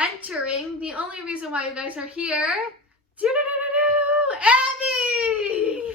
entering, the only reason why you guys are here, Abby!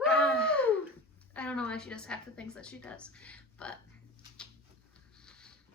Woo! I don't know why she does half the things that she does, but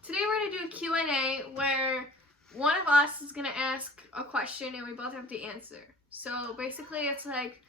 today we're going to do a Q&A where one of us is going to ask a question and we both have to answer. So basically it's like,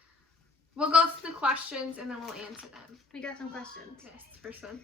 we'll go through the questions and then we'll answer them. we got some questions. Okay, that's the first one.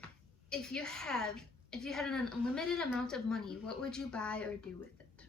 If you had an unlimited amount of money, what would you buy or do with it?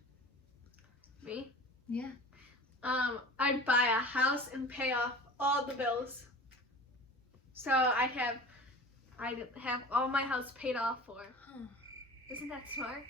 Me? Yeah. I'd buy a house and pay off all the bills. So I'd have all my house paid off for. Huh. Isn't that smart?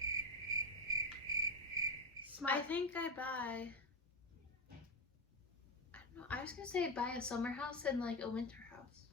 I think I buy. I don't know. I was gonna say buy a summer house and like a winter house.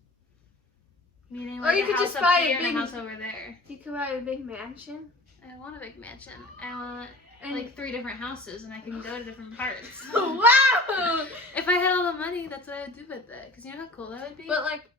Meaning like or you a could house just up buy here a big and a house over there. You could buy a big mansion. I want a big mansion. I want And like 3 different houses, and I can go to different parts. wow! If I had all the money, that's what I would do with it. Cause you know how cool that would be. But like,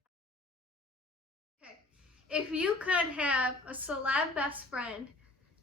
okay, if you could have a celeb best friend,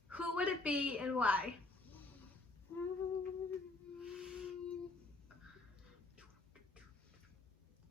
who would it be and why?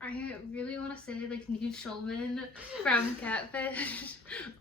I really want to say like Neve Schulman from Catfish,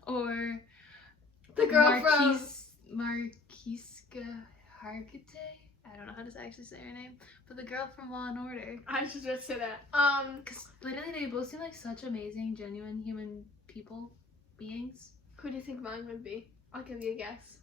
or The girl from Marquiska Hargitay. I don't know how to actually say her name, but the girl from Law and Order. I should just say that. Because literally they both seem like such amazing, genuine human beings. Who do you think mine would be? I'll give you a guess.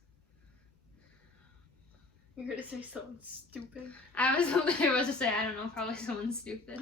You're gonna say someone stupid. I was about to say, I don't know, probably someone stupid.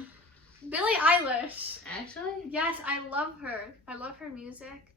Billie Eilish. Actually? Yes, I love her. I love her music.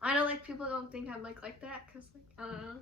I know like people don't think I'm like that because like I don't know.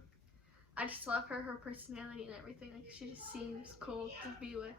I just love her personality and everything. Like she just seems cool to be with.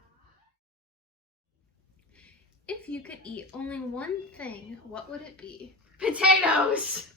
If you could eat only one thing, what would it be? Potatoes.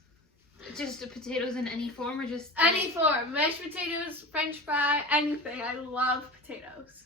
Just potatoes in any form, or just Any form. Mashed potatoes, French fry, anything. I love potatoes.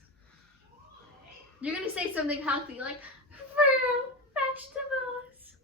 You're gonna say something healthy like fruit, vegetables.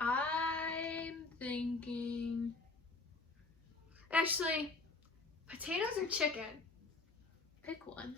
I'm thinking Actually, potatoes or chicken? pick one.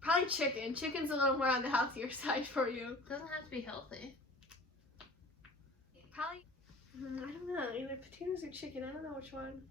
Probably chicken. Chicken's a little more on the healthier side for you. Doesn't have to be healthy. Probably. I don't know. Either potatoes or chicken. I don't know which one.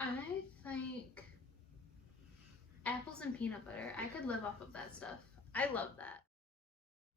I think apples and peanut butter. I could live off of that stuff. I love that.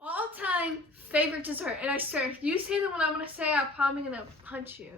All-time favorite dessert. And I swear, if you say the one I'm gonna say, I'm probably gonna punch you.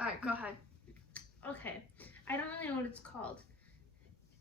Alright, go ahead. Okay. I don't really know what it's called.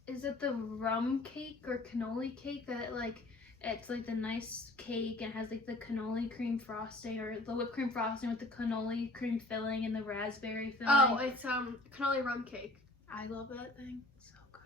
Is it the rum cake or cannoli cake that like it's like the nice cake and has like the cannoli cream frosting, or the whipped cream frosting with the cannoli cream filling and the raspberry filling? Oh, it's cannoli rum cake. I love that thing. So good.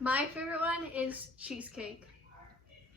My favorite one is cheesecake.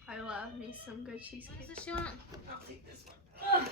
I love me some good cheesecake. What does she want? I'll take this one.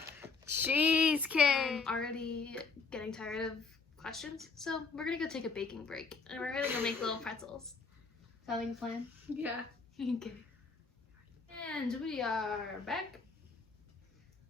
Cheesecake. I'm already getting tired of questions, so we're gonna go take a baking break and we're gonna go make little pretzels. Sound like a plan? Yeah. Okay. And we are back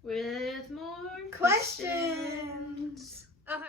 with more Questions. Okay.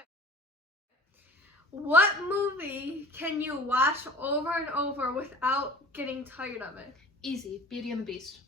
What movie can you watch over and over without getting tired of it? Easy. Beauty and the Beast.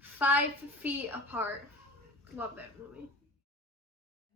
5 Feet Apart. Love that movie.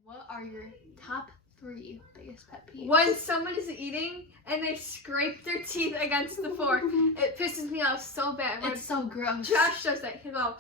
What are your top 3 biggest pet peeves? When someone is eating and they scrape their teeth against the fork, it pisses me off so bad. It's so gross. Josh does that. He'll go,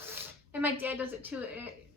and my dad does it too. It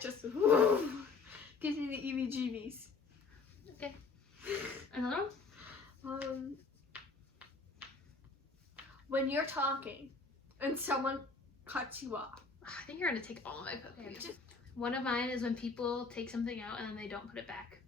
just gives me the EBGBs. Okay. Another one? When you're talking and someone cuts you off. I think you're gonna take all of my pet peeves. One of mine is when people take something out and then they don't put it back.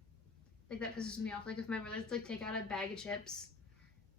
Like that pisses me off. Like if my brothers like take out a bag of chips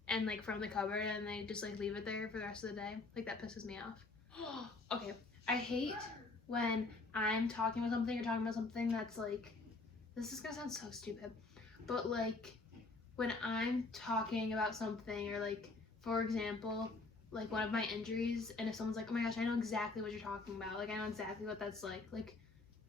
and like from the cupboard and they just like leave it there for the rest of the day. Like that pisses me off. Okay. I hate when I'm talking about something or talking about something that's like, this is gonna sound so stupid, but like when I'm talking about something, or like for example, like one of my injuries, and if someone's like, oh my gosh, I know exactly what you're talking about, like I know exactly what that's like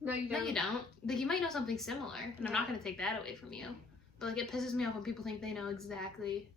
No, you No, don't. you don't. Like, you might know something similar, and I'm Yeah. not going to take that away from you. But, like, it pisses me off when people think they know exactly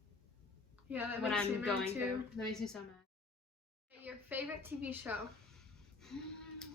Yeah, that what makes me I'm mad going too. through. That makes me so mad. Your favorite TV show?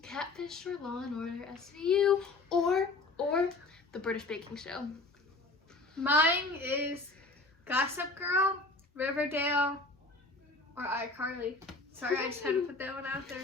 Catfish or Law and Order SVU, or the British Baking Show. Mine is Gossip Girl, Riverdale, or iCarly. Sorry, I just had to put that one out there.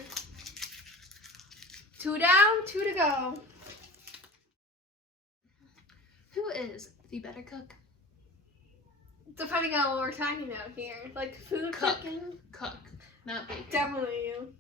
2 down, 2 to go. Who is the better cook? Depending on what we're talking about here. Like food Cook. cooking. Cook, not bacon. Definitely you.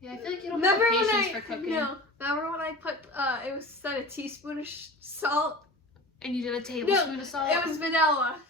Yeah, I feel like you don't Remember have when patience for cooking. No, remember when I put, it was said a teaspoon of salt? And you did a tablespoon of salt? It was vanilla.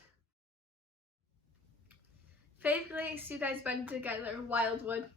Favorite place you guys been together? Wildwood.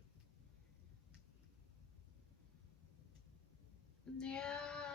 Yeah.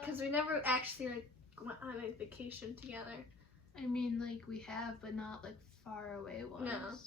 Because we never actually like went on a vacation together. I mean, like, we have, but not, like, far away ones. No.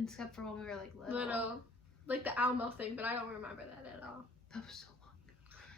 Except for when we were, like, little. Like the Alamo thing, but I don't remember that at all. That was so long ago.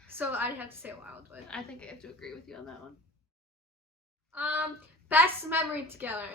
So I'd have to say Wildwood. I think I have to agree with you on that one. Best memory together.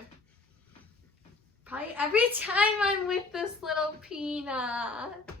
Probably every time I'm with this little peanut.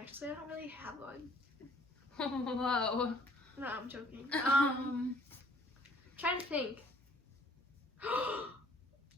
Actually, I don't really have one. Whoa. No, I'm joking. Trying to think.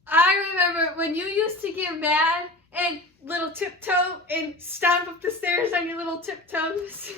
I remember when you used to get mad and little tiptoe and stomp up the stairs on your little tiptoes.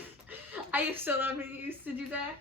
I used to love when you used to do that.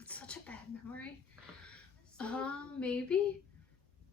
It's such a bad memory. Maybe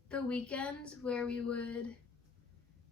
the weekends where we would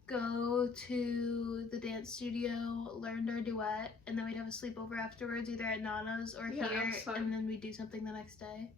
go to the dance studio, learn our duet, and then we'd have a sleepover afterwards, either at Nana's or Yeah, that here, was fun. and then we'd do something the next day.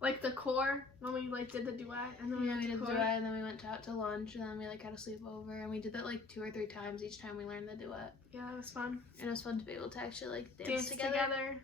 Like the core, when we like did the duet, and then Yeah, we did the core. duet, and then we went out to lunch, and then we like had a sleepover, and we did that like 2 or 3 times each time we learned the duet. Yeah, it was fun. And it was fun to be able to actually like Dance together. together.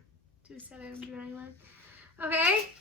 2-7-21. Okay.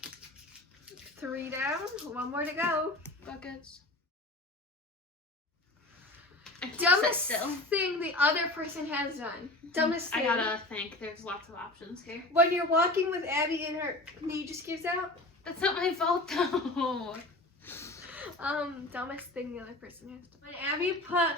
3 down. 1 more to go. Buckets. Dumbest thing the other person has done. Dumbest I thing. gotta think. There's lots of options here. When you're walking with Abby and her knee just gives out. That's not my fault though. Dumbest thing the other person has done. When Abby put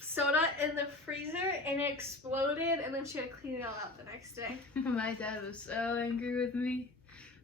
soda in the freezer and it exploded, and then she had to clean it all out the next day. My dad was so angry with me.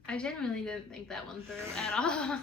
I genuinely didn't think that one through at all.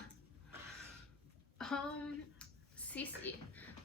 Cece.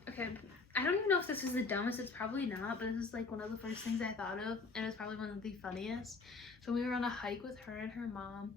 Okay, I don't even know if this is the dumbest. It's probably not, but this is like one of the first things I thought of, and it's probably one of the funniest. So we were on a hike with her and her mom,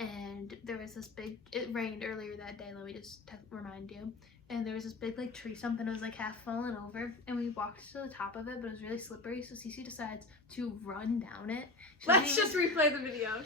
and there was this big, it rained earlier that day, let me just remind you, and there was this big like tree stump, and it was like half fallen over, and we walked to the top of it, but it was really slippery, so Cece decides to run down it. Let's just replay the video.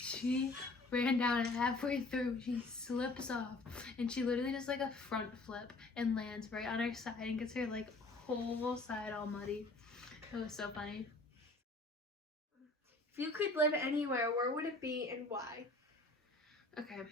She ran down and halfway through she slips off, and she literally does like a front flip and lands right on her side and gets her like whole side all muddy. It was so funny. If you could live anywhere, where would it be and why? Okay,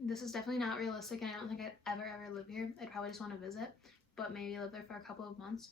this is definitely not realistic, and I don't think I'd ever live here. I'd probably just want to visit, but maybe live there for a couple of months.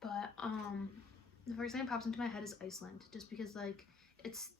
But the first thing that pops into my head is Iceland, just because like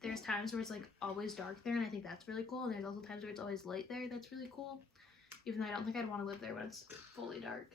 there's times where it's like always dark there, and I think that's really cool, and there's also times where it's always light there. That's really cool, even though I don't think I'd want to live there when it's fully dark,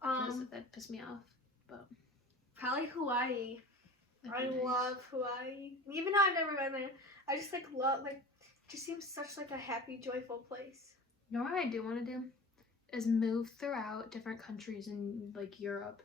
because that'd piss me off. But probably Hawaii. I nice. love Hawaii. Even though I've never been there, I just like love it just seems such like a happy, joyful place. You know what I do want to do is move throughout different countries in like Europe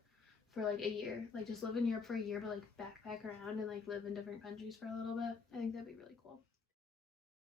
for like a year. Like just live in Europe for a year, but like backpack around and like live in different countries for a little bit. I think that'd be really cool.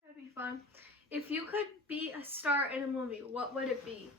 That'd be fun. If you could be a star in a movie, what would it be?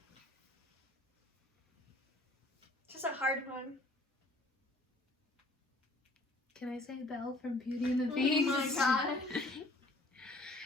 Just a hard one. Can I say Belle from Beauty and the Beast? Oh my god.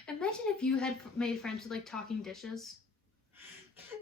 Imagine if you had made friends with like talking dishes.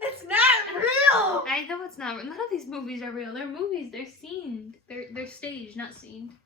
It's not real! I know it's not. None of these movies are real. They're movies. They're scenes. They're staged, not seen.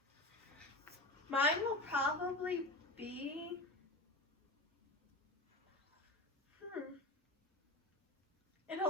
Mine will probably be...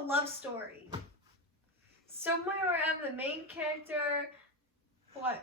love story. Somewhere where I'm the main character. What?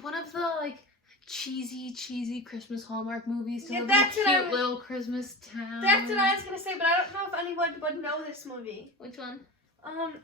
One of the like cheesy Christmas Hallmark movies to Yeah, live in a that's what cute I- little Christmas town. That's what I was gonna say, but I don't know if anyone would know this movie. Which one?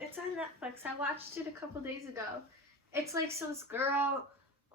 It's on Netflix. I watched it a couple days ago. It's like, so this girl,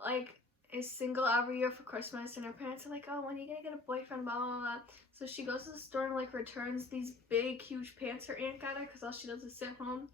like, is single every year for Christmas, and her parents are like, oh, when are you gonna get a boyfriend, blah, blah, blah. So she goes to the store and, like, returns these big, huge pants her aunt got her, because all she does is sit home.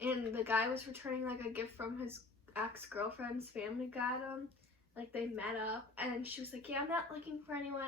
And the guy was returning, like, a gift from his ex-girlfriend's family got him. Like, they met up, and she was like, yeah, I'm not looking for anyone.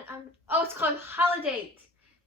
Oh, it's called Holiday.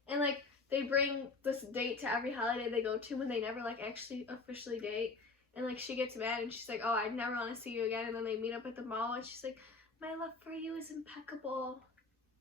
And, like, they bring this date to every holiday they go to, and they never, like, actually officially date. And, like, she gets mad, and she's like, oh, I never want to see you again. And then they meet up at the mall, and she's like, my love for you is impeccable.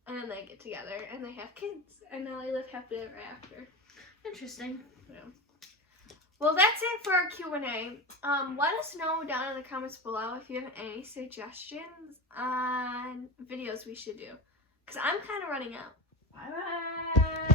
And then they get together, and they have kids. And now they live happily ever after. Interesting. Yeah. Well, that's it for our Q&A. Let us know down in the comments below if you have any suggestions on videos we should do. Because I'm kind of running out. Bye-bye.